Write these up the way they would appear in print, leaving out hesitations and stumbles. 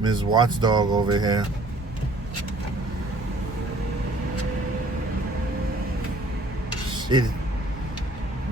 Ms. Watchdog over here.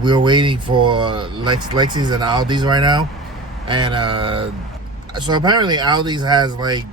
We're waiting for Lexi's and Aldi's right now, and so apparently Aldi's has like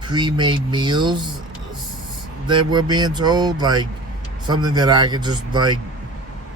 pre-made meals that we're being told, like something that I could just like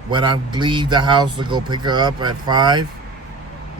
when I leave the house to go pick her up at 5.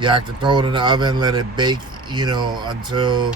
You have to throw it in the oven, let it bake, until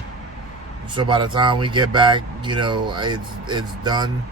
so by the time we get back, it's done.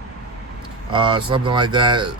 Something like that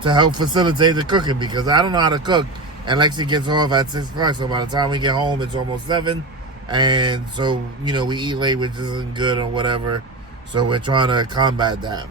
to help facilitate the cooking, because I don't know how to cook, and Lexi gets off at 6 o'clock, so by the time we get home it's almost 7, and so we eat late, which isn't good or whatever, so we're trying to combat that.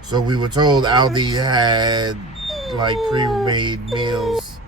So we were told Aldi had like pre-made meals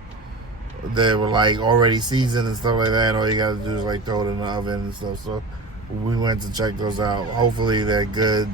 that were like already seasoned and stuff like that, and all you gotta do is like throw it in the oven and stuff. So we went to check those out. Hopefully they're good.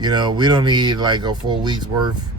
We don't need like a full week's worth,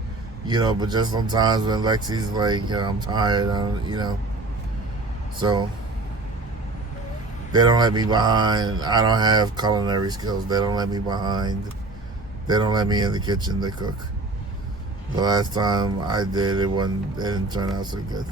but just sometimes when Lexi's like, I'm tired, so they don't let me behind. I don't have culinary skills. They don't let me behind. They don't let me in the kitchen to cook. The last time I did, it didn't turn out so good.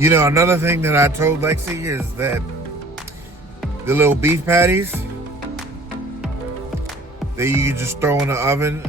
Another thing that I told Lexi is that the little beef patties that you can just throw in the oven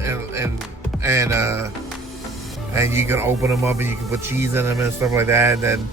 and you can open them up and you can put cheese in them and stuff like that. And then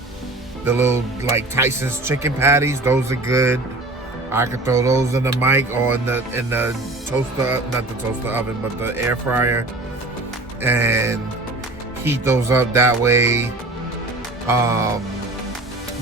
the little like Tyson's chicken patties, those are good. I could throw those in the mic or in the toaster, not the toaster oven, but the air fryer, and heat those up that way.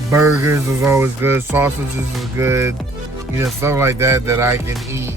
Burgers is always good. Sausages is good. Stuff like that I can eat,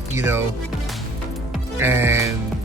and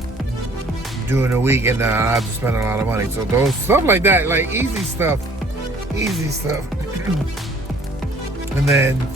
during the week, and I have to spend a lot of money. So those stuff like that, like easy stuff. And then,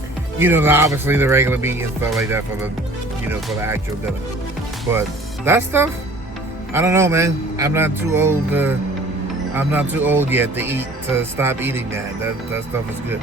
obviously the regular meat and stuff like that for the actual dinner. But that stuff, I don't know, man. I'm not too old yet to stop eating that. That stuff is good.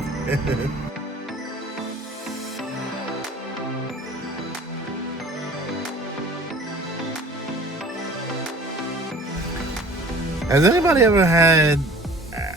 Has anybody ever had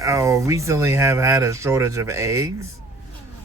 or recently have had a shortage of eggs?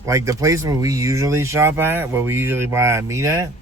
Like the place where we usually shop at, where we usually buy our meat at,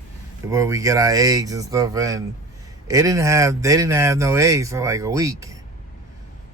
where we get our eggs and stuff, and they didn't have no eggs for like a week.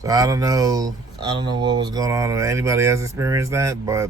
So I don't know what was going on, or anybody else experienced that, but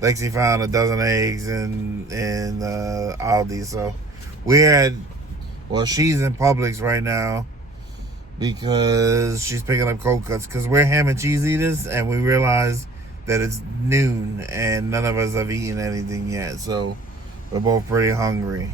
Lexi found a dozen eggs in Aldi. So she's in Publix right now because she's picking up cold cuts, because we're ham and cheese eaters, and we realize that it's noon and none of us have eaten anything yet, so we're both pretty hungry.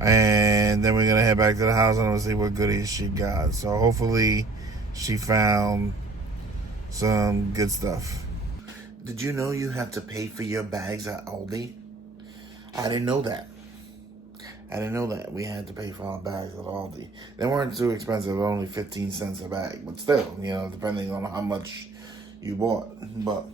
And then we're gonna head back to the house and I'm gonna see what goodies she got. So hopefully she found some good stuff. Did you know you have to pay for your bags at Aldi? I didn't know that. We had to pay for our bags at Aldi. They weren't too expensive, only 15 cents a bag, but still, depending on how much you bought. But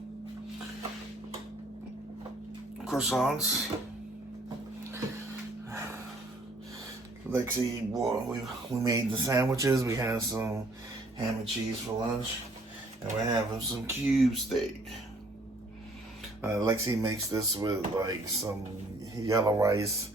croissants. Lexi, we made the sandwiches. We had some ham and cheese for lunch, and we're having some cube steak. Lexi makes this with like some yellow rice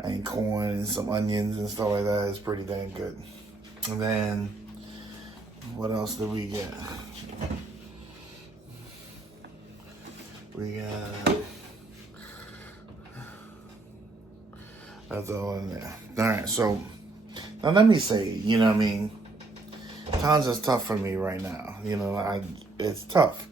and corn and some onions and stuff like that. It's pretty dang good. And then what else did we get? We got, that's all in there. All right, so now let me say, times is tough for me right now. It's tough,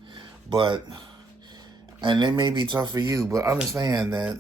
and it may be tough for you, but understand that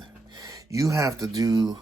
you have to do,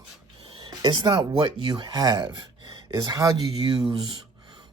it's not what you have, it's how you use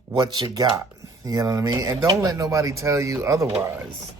what you got. You know what I mean? And don't let nobody tell you otherwise.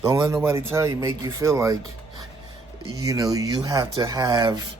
Don't let nobody make you feel like, you have to have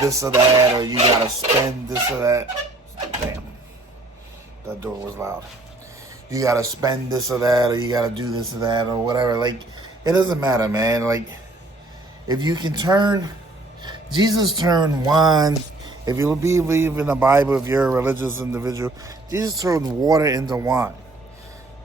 this or that, or you gotta spend this or that. Damn, that door was loud. you gotta spend this or that, or you gotta do this or that, or whatever. Like, it doesn't matter, man. Like, if you can turn, Jesus turned wine. If you believe in the Bible, if you're a religious individual, Jesus turned water into wine.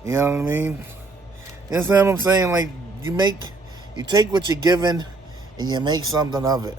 You know what I mean? You understand what I'm saying? Like, you take what you're given and you make something of it.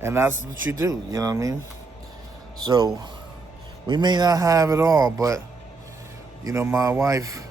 And that's what you do, you know what I mean? So, we may not have it all, but, you know, my wife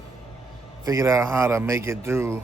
figured out how to make it through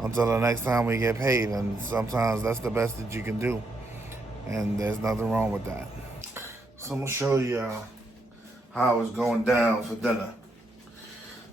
until the next time we get paid. And sometimes that's the best that you can do. And there's nothing wrong with that. So I'm going to show you how it's going down for dinner.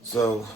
So,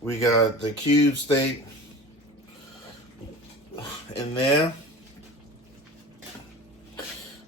we got the cube steak in there.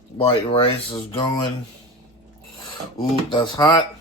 White rice is going. Ooh, that's hot.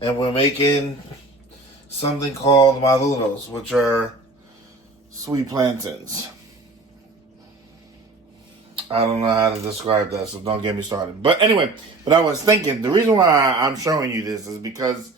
And we're making something called maduros, which are sweet plantains. I don't know how to describe that, so don't get me started. But anyway, but I was thinking, the reason why I'm showing you this is because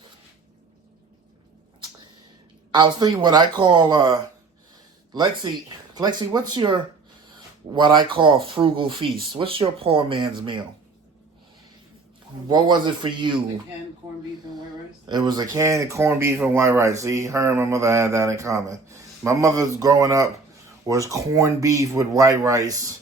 I was thinking what I call, Lexi, what's your, what I call frugal feast? What's your poor man's meal? What was it for you? A canned corned beef and white rice. It was a canned corned beef and white rice. See, her and my mother had that in common. My mother's growing up was corned beef with white rice.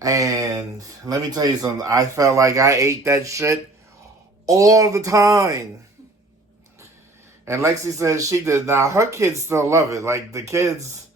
And let me tell you something. I felt like I ate that shit all the time. And Lexi says she did. Now, her kids still love it. Like, the kids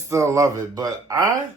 still love it. But I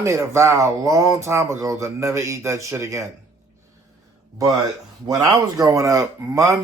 made a vow a long time ago to never eat that shit again. But when I was growing up, my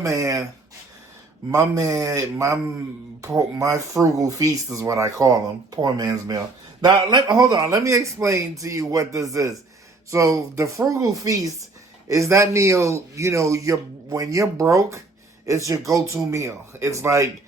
frugal feast is what I call them. Poor man's meal. Now, hold on. Let me explain to you what this is. So, the frugal feast is that meal, you know, when you're broke, it's your go-to meal. It's like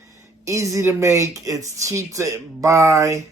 easy to make. It's cheap to buy.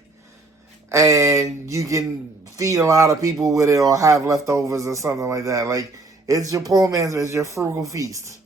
And you can feed a lot of people with it or have leftovers or something like that. Like, it's your poor man's, it's your frugal feast.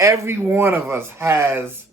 Every one of us has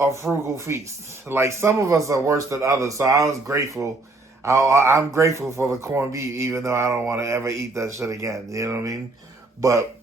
a frugal feast. Like, some of us are worse than others. So I was grateful. I'm grateful for the corned beef, even though I don't want to ever eat that shit again. You know what I mean? But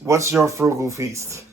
what's your frugal feast?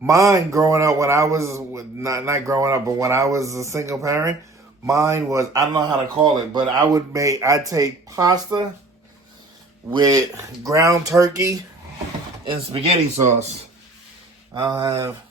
Mine, growing up, when I was, not growing up, but when I was a single parent, mine was, I don't know how to call it, but I'd take pasta with ground turkey and spaghetti sauce. I'll have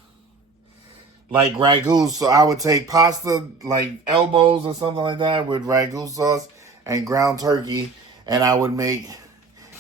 like ragu, so I would take pasta like elbows or something like that with ragu sauce and ground turkey, and I would make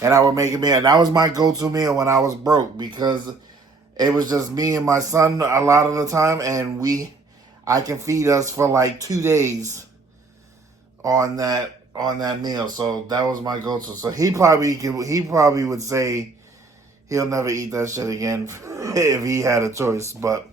a meal. And that was my go-to meal when I was broke, because it was just me and my son a lot of the time, and I can feed us for like 2 days on that meal. So that was my go-to. So he probably would say he'll never eat that shit again if he had a choice. But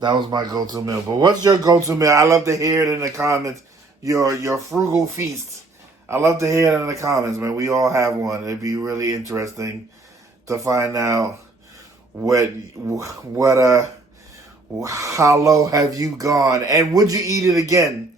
that was my go-to meal. But what's your go-to meal? I love to hear it in the comments. Your frugal feast. I love to hear it in the comments, man. We all have one. It'd be really interesting to find out how low have you gone, and would you eat it again?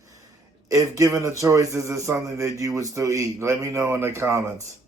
If given a choice, is it something that you would still eat? Let me know in the comments.